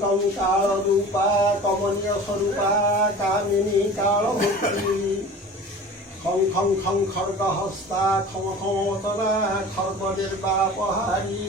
কং কালরূপা কমনীয় স্বরূপা কামিনী কালমূর্তি খং খং খং খর্গহস্তা ক্ষম ক্ষমতনা খর্গনির্বাপহারী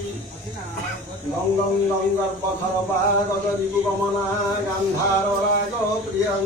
গং গং গং গর্ভধরবা গজরিপুগমনা গান্ধার রাগ প্রিয়ং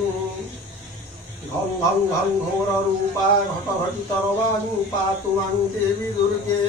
ঘং ঘং ঘং ঘোর রূপা ঘটঘটিতরবাং পাতু মাং দেবী দুর্গে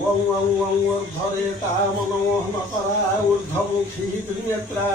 ওং ওং ওং ঊর্ধ্বরেতা মনোমোহনতরা ঊর্ধ্বমুখী দুর্নেত্রা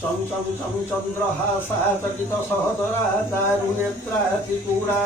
চম চম চম চন্দ্রহাসা চকিত সহদরা দারুনেত্রা ত্রিপুরা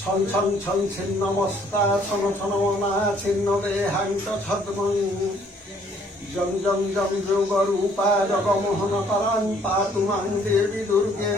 ছন ছন ছন ছিন্নমস্তা ছন ছন মনা ছিন্ন দেহাঙ্ক ছদ্ময়ী জং জং জং যোগরূপা জগমোহনতরাং পাতু মাং দেবী দুর্গে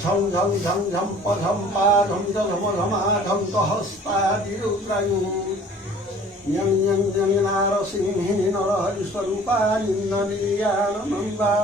ঝং ঝং ঝং ঝম্প ঝম্পা ঝম ঝম ঝমা ঝঙ্কহস্তা দিরুদ্রাং ঞং ঞং ঞং নারসিংহিনী নরহরি স্বরূপা নিম্ননীয়ানন্দা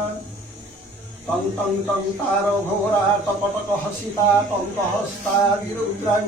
তং তং তং তার ঘোরা টপটক হসিতা তঙ্কহস্তা দিরুদ্রাং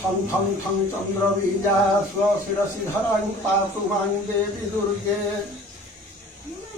ঠং ঠং ঠং চন্দ্রবীজা স্বশিরসি ধরাং পাতু মাং দেবী দুর্গে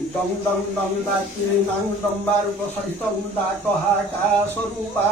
দম দম দম দাকিনাং দম্বারূপ সহিতং ডাকহাকাশরূপা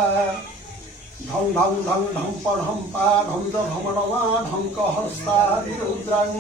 ঢং ঢং ঢং ঢম্প ঢম্পা ঢমিত ভমণমা ঢঙ্কহস্তা দিরুদ্রাং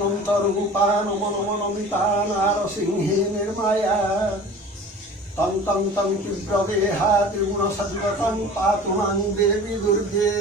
নন্তরূপা নম নম নমিতা নারসিংহী নির্মায়া তং তং তং তীব্রদেহা ত্রিগুণসজ্জতং পাতু মাং দেবী দুর্গে